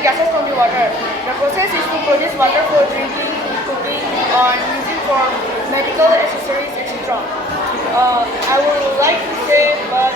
separate gases from the water. The process is to produce water for drinking, cooking, or using for medical accessories, etc. I would like to say, but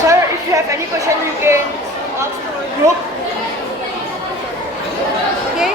sir, if you have any question, you can ask to our group. Okay.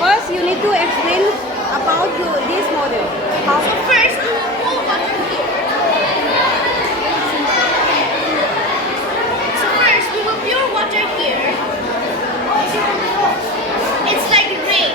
First, you need to explain about this model. How? So first, we will pour water here. So first, we will pour water here. It's like rain.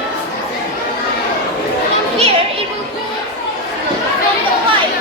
From here, it will go from the pipe.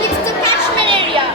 It's the catchment area.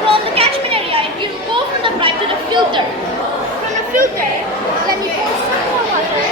From the catchment area, it will go from the pipe to the filter. From the filter, then you pour some more water.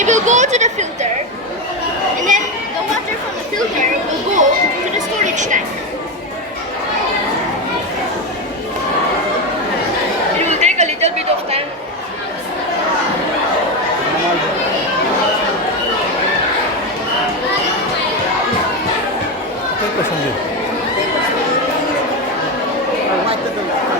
It will go to the filter, and then the water from the filter will go to the storage tank. It will take a little bit of time.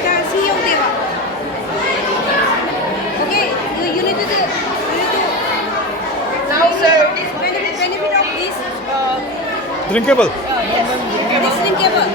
Kasih yung tembak. Okay, you need to do. Now, sir, this Benefit of this. Drinkable. Yes. This drinkable.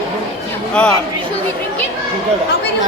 Should we drink it? How can you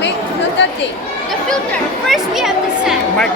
make filter thing? The filter. First, we have the sand. Mic.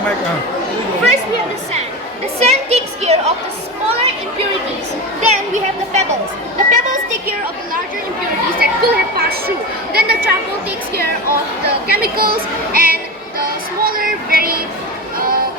First, we have the sand. The sand takes care of the smaller impurities. Then we have the pebbles. The pebbles take care of the larger impurities that could have passed through. Then the charcoal takes care of the chemicals and the smaller, very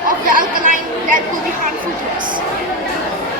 of the alkaline that will be harmful to us.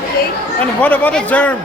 Okay. And what about the germ?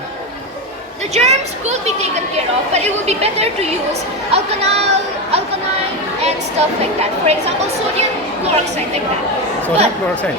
The germs could be taken care of, but it would be better to use alkaline, and stuff like that. For example, sodium chloride like that. Sodium chloride.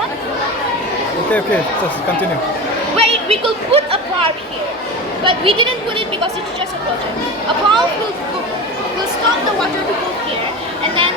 What? Okay. Just continue. Wait, we could put a valve here, but we didn't put it because it's just a project. A valve will stop the water to go here, and then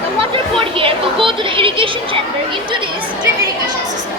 the water poured here will go to the irrigation chamber into this drip irrigation system.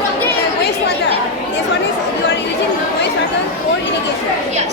From there, Wastewater. This one is you are using wastewater for irrigation. yes.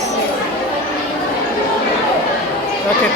Okay.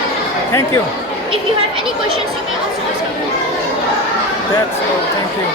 Thank you. If you have any questions, you may also ask me. That's all. Thank you.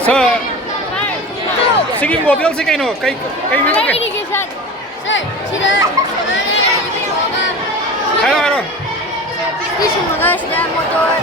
Sir, sige model si kayo kay Ano minute. irrigation? Sir, sila Ano. mga sila motor.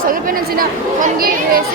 설배는 지나 전기회사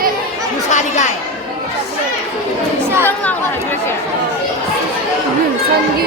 무사리가이. 전기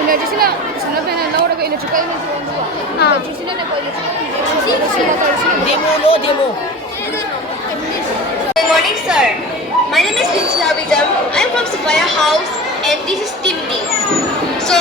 에너지 지나 설배는 나오라고 electrical energy on dua. Electricity na ko electricity. Demo. Good morning, sir. My name is Lindsay Abidam. I'm from Sapphire House, and this is Team D. So,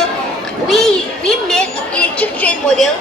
we made an electric train model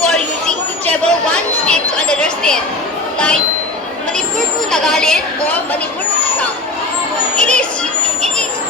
for using to travel one state to another state, like Manipur to Nagaland or Manipur to Assam. It is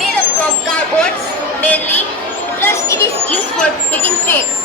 made up from cardboards mainly, plus it is used for making trains.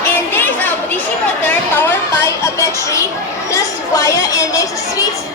And there is a DC motor powered by a battery plus wire, and there is a switch to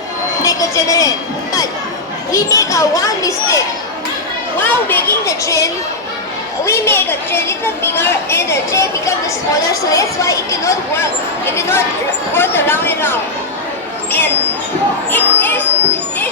make a generator. But we make one mistake. While making the train, we make a train little bigger and the train becomes smaller, so that's why it cannot work. It cannot work around and round. And there's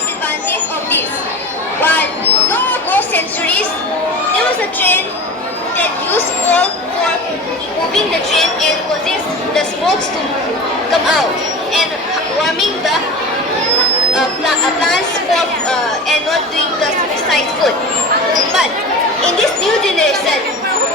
advantage of this. But long ago centuries, there was a train that used coal for moving the train and causes the smokes to come out and warming the plants and not doing the synthesized food. But in this new generation,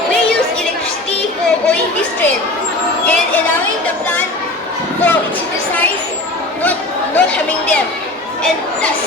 we use electricity for going this trend and allowing the plant for synthesize, not harming them. And thus,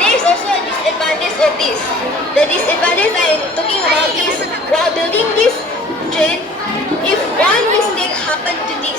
there is also a disadvantage of this. The disadvantage I am talking about is while building this train, if one mistake happened to this,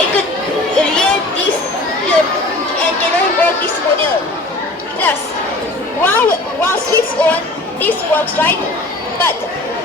it could rear this and cannot work this model. Thus, while switch on, this works right. But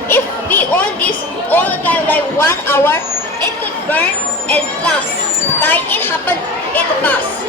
if we on this all the time like 1 hour, it could burn and blast like it happened in the past.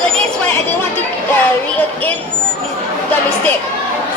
So that's why I don't want to re-in the mistake.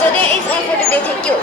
So that is all for today. Thank you.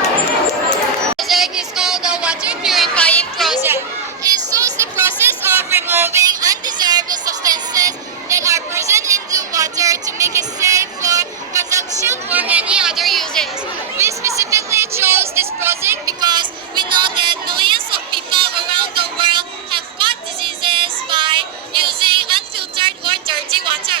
Project is called the water purifying process. It shows the process of removing undesirable substances that are present in the water to make it safe for consumption or any other uses. We specifically chose this project because we know that millions of people around the world have caught diseases by using unfiltered or dirty water.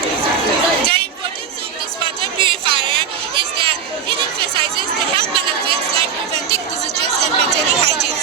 The importance of this water purifier is that it emphasizes the health benefits like preventing diseases and maintaining hygiene.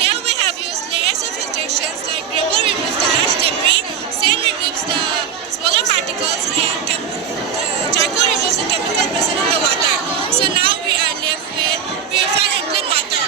Here we have used layers of filtrations like rubber removes the large debris, sand removes the smaller particles, and charcoal removes the chemical present in the water. So now we are left with purified and clean water.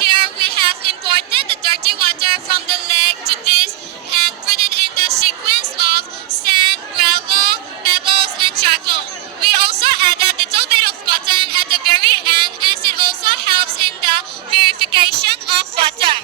Here we have imported the dirty water from the lake to this and put it in the sequence of sand, gravel, pebbles, and charcoal. We also added a little bit of cotton at the very end as it also helps in the purification of water.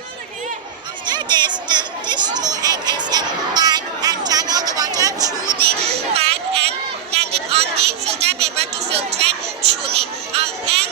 After this, the straw egg is in bag and channel the water through the bag and land it on the filter paper to filter it truly. And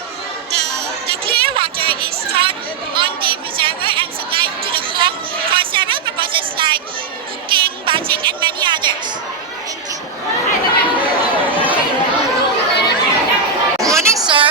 the clear water is stored on the reservoir and supplied to the home for several purposes like cooking, bathing, and many others. Thank you. Good morning, sir.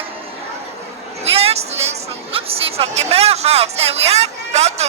We are students from Group C from Canberra House, and we are proud to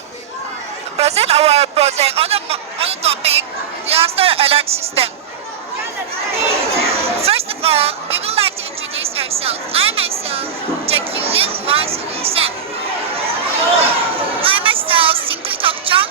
present our project on the topic disaster alert system. First of all, we would like to introduce ourselves. I myself, Jacqueline Wang Sam. I myself, Singtu Tokchong.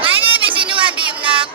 My name is Inuan Biumnam.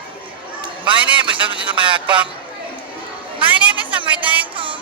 My name is Anujina Mayakpam. My name is Amrita Yankom.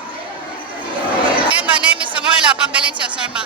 And my name is Samuela Pambelencia Sarma.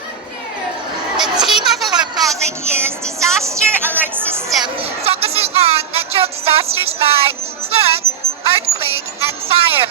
The theme of our project is Disaster Alert System, focusing on natural disasters like flood, earthquake, and fire.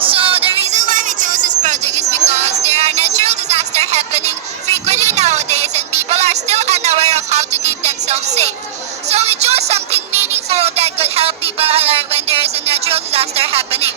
So the reason why we chose this project is because there are natural disasters happening frequently nowadays and people are still unaware of how to keep themselves safe. So we chose something meaningful that could help people alert when there is a natural disaster happening.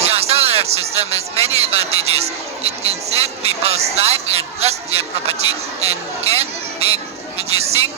Disaster alert system has many advantages. It can save people's life and plus their property and can make reducing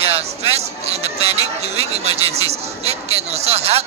their stress and the panic during emergencies. It can also help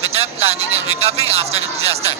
better planning and recovery after the disaster.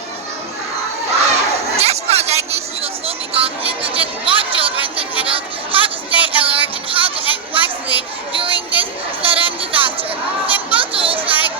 This project is useful because it teaches both children and adults how to stay alert and how to act wisely during this sudden disaster. Simple tools like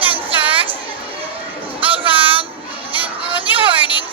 sensors, alarm, and early warning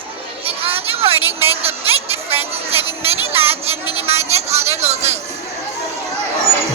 makes a big difference in saving many lives and minimizing other losses.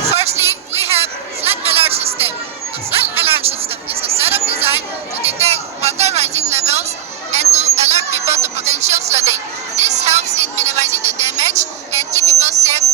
Firstly, we have flood alert system. A flood alert system is a setup designed to detect water rising levels and to alert people to potential flooding. This helps in minimizing the damage and keep people safe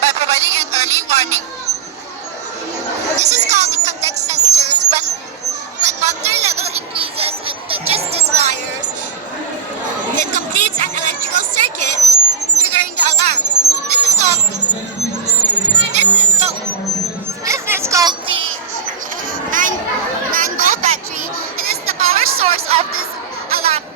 by providing an early warning.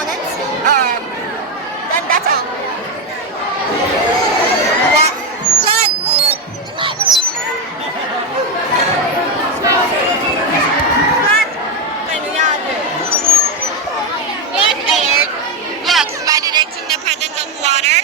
components. That's all. Works by detecting the presence of water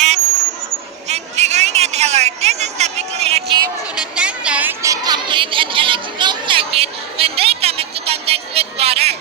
and triggering an alert. This is typically achieved through the sensors that complete an electrical circuit when they come into contact with water.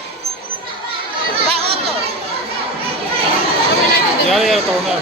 Yari tahu na.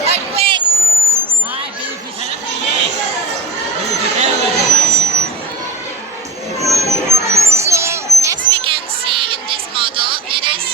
Earthquake. So, as we can see in this model, it is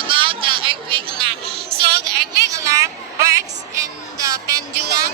about the earthquake alarm. So, the earthquake alarm works in the pendulum.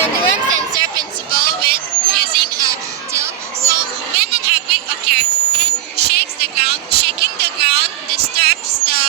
Pendulum sensor principle with using a tilt. So when an earthquake occurs, it shakes the ground. Shaking the ground disturbs the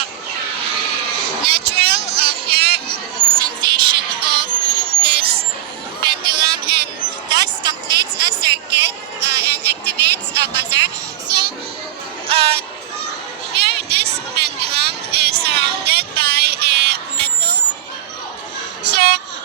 natural hair sensation of this pendulum and thus completes a circuit and activates a buzzer. So here this pendulum is surrounded by a metal. So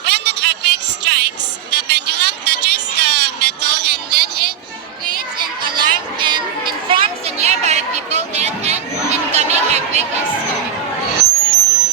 when an earthquake strikes, the pendulum touches the metal and then it creates an alarm and informs the nearby people that an incoming earthquake is coming.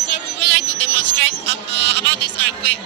So we would like to demonstrate about this earthquake.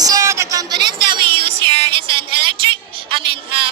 So the components that we use here is an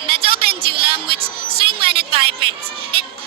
metal pendulum which swing when it vibrates.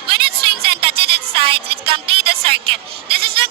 When it swings and touches its sides, it completes the circuit. This is the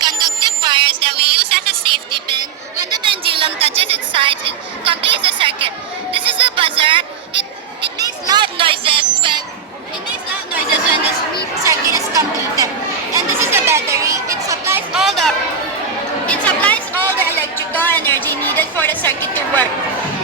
conductive wires that we use as a safety pin. When the pendulum touches its sides, it completes the circuit. This is the buzzer. It makes loud noises when the circuit is completed. And this is the battery. It supplies all the electrical energy needed for the circuit to work.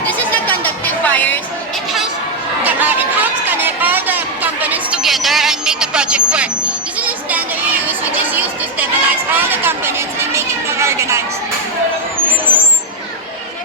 This is the conductive wires. It helps connect all the components together and make the project work. This is a standard we use, which is used to stabilize all the components and make it more organized.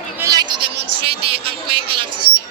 We would like to demonstrate the earthquake alert system.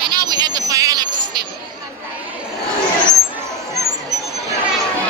And now we have the fire alert system.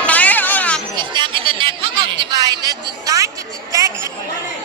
Fire alarm system is a network of devices designed to detect and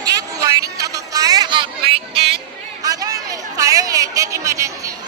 give warnings of a fire outbreak and other fire-related emergencies.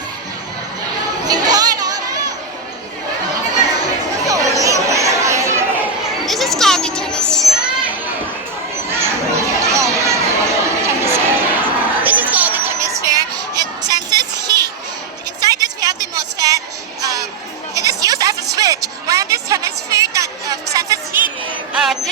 This is called the thermostat. This is called the thermosphere. It senses heat. Inside this we have the MOSFET. It is used as a switch. When this hemisphere senses heat, it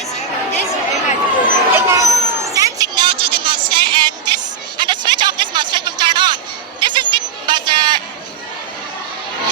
will send signal to the MOSFET and the switch of this MOSFET will turn on. This is the buzzer.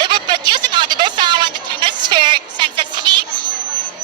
It will produce an audible sound when the thermosphere senses heat.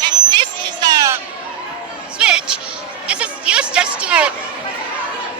And this is the switch. This is used just to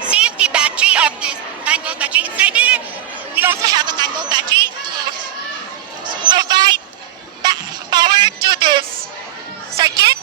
save the battery of this 9-volt battery. Inside there, we also have a 9-volt battery to provide power to this circuit.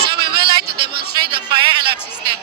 So we would like to demonstrate the fire alert system.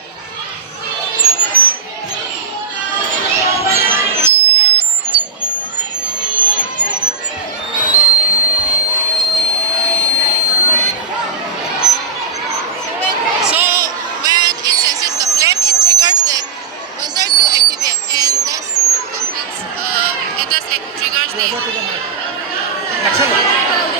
So when it senses the flame, it triggers the buzzer to activate, and thus triggers the.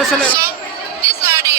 So these are the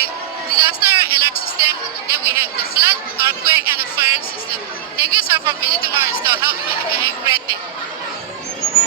disaster alert system that we have: the flood, earthquake, and the fire system. Thank you, sir, for visiting our store. Have a great day.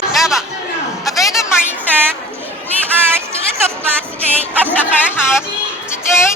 A very good morning, sir. We are students of Class A of Sapphire House. Today,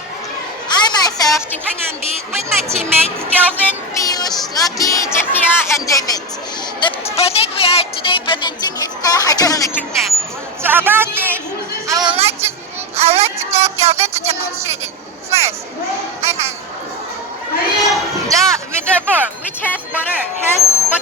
I myself, Tinkangambi, with my teammates Kelvin, Piyush, Lucky, Jeffia, and David. The project we are today presenting is called Hydroelectric Dam. So about this, I would like to call Kelvin to demonstrate it. First,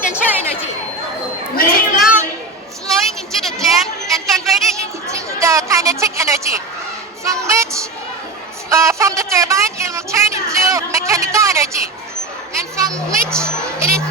potential energy, which is now flowing into the dam and converted into the kinetic energy, from the turbine it will turn into mechanical energy, and from which it is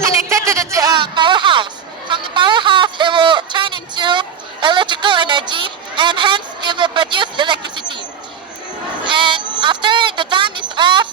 connected to the powerhouse. From the powerhouse it will turn into electrical energy, and hence it will produce electricity. And after the dam is off,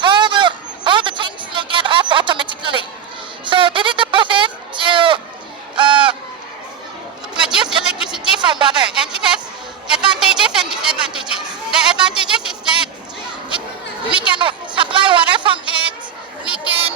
all the things will get off automatically. So this is the process to produce electricity from water, and it has advantages and disadvantages. The advantages is that we can supply water from it, we can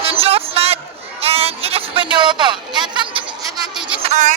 control flood, and it is renewable. And some disadvantages are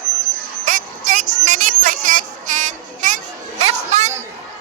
it takes many places, and hence if one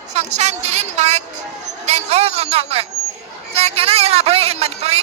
function didn't work, then all will not work. So can I elaborate in Manipuri?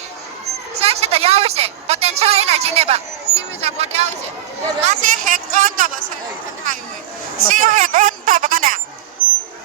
사실 더 야울세 potential energy 네바 series of what 야울세 마시 핵 on 더버 시오 핵 on 더버 가나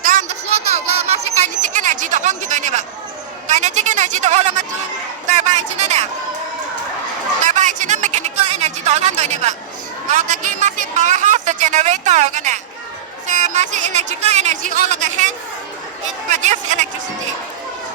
다음 the flow 더버 마시 kinetic energy 더 on 기도 네바 kinetic energy 더 올라마 또 turbine 치나네 turbine 치나 mechanical energy 더 올라마 네바 거기 마시 powerhouse the generator 가나 so 마시 electrical energy 올라가 hence it produce electricity.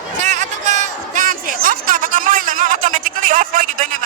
Sir, ato ka dam si off ka baka mo lang automatically off hoy gid na ba?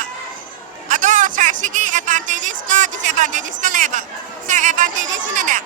Ato sir sige advantages ka disadvantages ka leba. Sir advantages na na.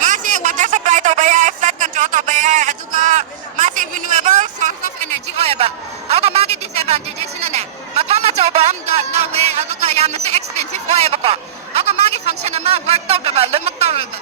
Masi water supply to baya flood control to baya ato ka masi renewable source of energy oy ba. Ako magi disadvantages na na. Matama to ba am da na we ato ka yam na expensive oy ba ko. Ako magi function na ma work to ba lumot to ba.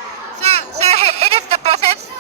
Sir it is the process.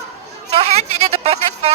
So hence it is the process for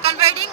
converting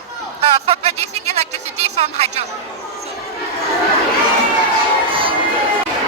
for producing electricity from hydro.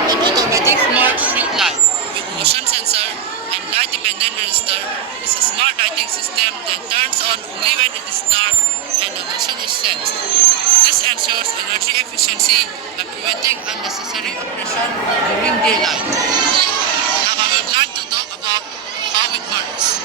An automatic smart street light with motion sensor and light-dependent register is a smart lighting system that turns on only when it is dark and the motion is sensed. This ensures energy efficiency by preventing unnecessary operation during daylight. Now I would like to talk about how it works.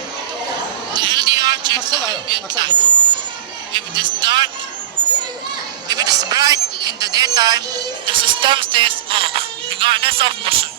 The LDR checks the ambient light. If it is dark, if it is bright in the daytime, the system stays off, regardless of motion.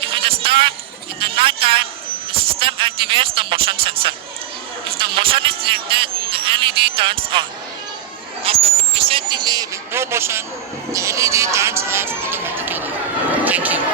If it is dark in the nighttime, the system activates the motion sensor. If the motion is detected, the LED turns on. After a preset delay with no motion, the LED turns off automatically. Thank you.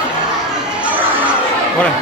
Boleh.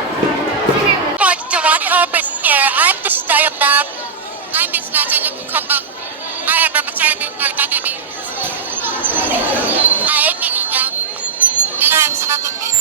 Point to one open here. I'm the star of that. I'm Miss Nathalie Mukamba. I am representing my academy. I am Milina, and I am Sanatan Miss.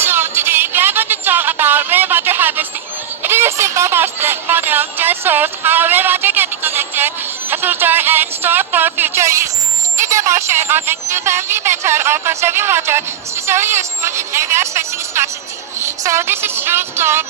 So today we are going to talk about rainwater harvesting. It is a simple model that shows how rainwater can be collected, filtered, and stored for future use. It demonstrates on the eco-friendly method of conserving water, especially useful in areas facing scarcity. So this is rooftop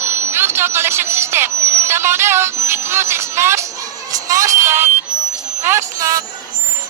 collection system. The model includes a small slope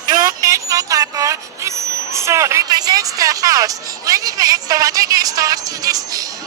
roof made from cardboard, which represents the house. When it rains, the water gets stored to this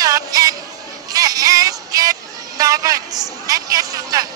tub and get downwards and gets filtered.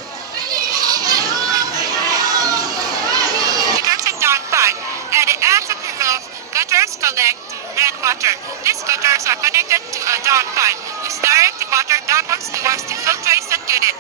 Becomes a downpipe. At the ends of the roof, gutters collect rainwater. These gutters are connected to a downpipe, which directs the water downwards towards the filtration unit.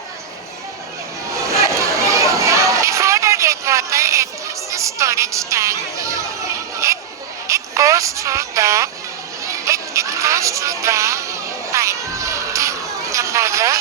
Before the rainwater enters the storage tank, it goes through the pipe to the motor.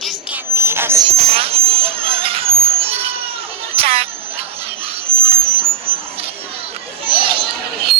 This can be a small tank.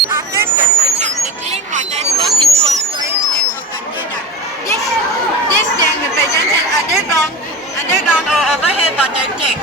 After filtration, the clean water goes into a storage tank or container. This tank represents an underground or overhead water tank.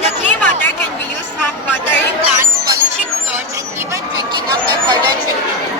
The clean water can be used for watering plants, polishing floors, and even drinking after further treatment.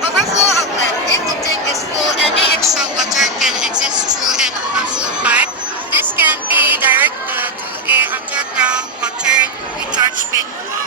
Overflow outlet. If the tank is full, any extra water can exist through an overflow pipe. This can be directed to an underground water recharge bin.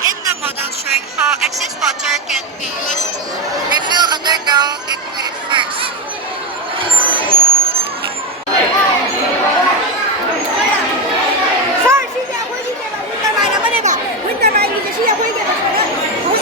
In the model showing how excess water can be used to refill underground equipment customers. Sir, 시제 아버지 대바 winter mine 나만해봐. winter mine 이제 시제 아버지 대바 저는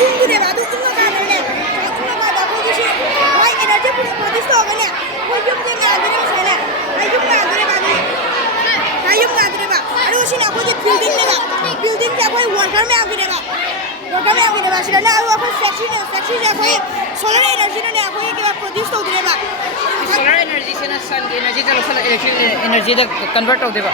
인구 대바도 인구가는데 인구가다 보듯이 와이 에너지 produce 하거냐. 보육되면 안 되는 거잖아. 보육만 안 되는 거 아니야. 보육만 안 되는 거. 그리고 시제 아버지 빌딩 내가 빌딩 아버지 worker में आगे देगा worker में आगे देगा 시제 나 아버지 factory 아버지 solar energy ने 아버지 के produce तो देगा solar energy से ना sun की energy चलो solar electric energy तक convert हो देगा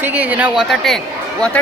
सिगी जना water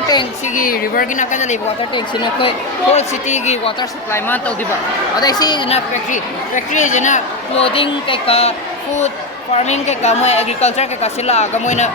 tank सिगी river की ना क्या चले water tank से ना कोई whole city की water supply मान तो देगा और ऐसे जना factory जना clothing के का food farming के का मोय agriculture के का सिला का मोय ना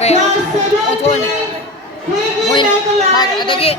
के उठोनी मोय अदगी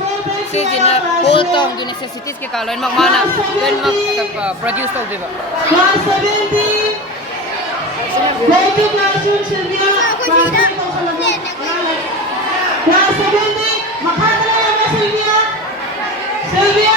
से जना whole town की necessities के का लाइन मग माना then मग produce तो देगा Sylvia,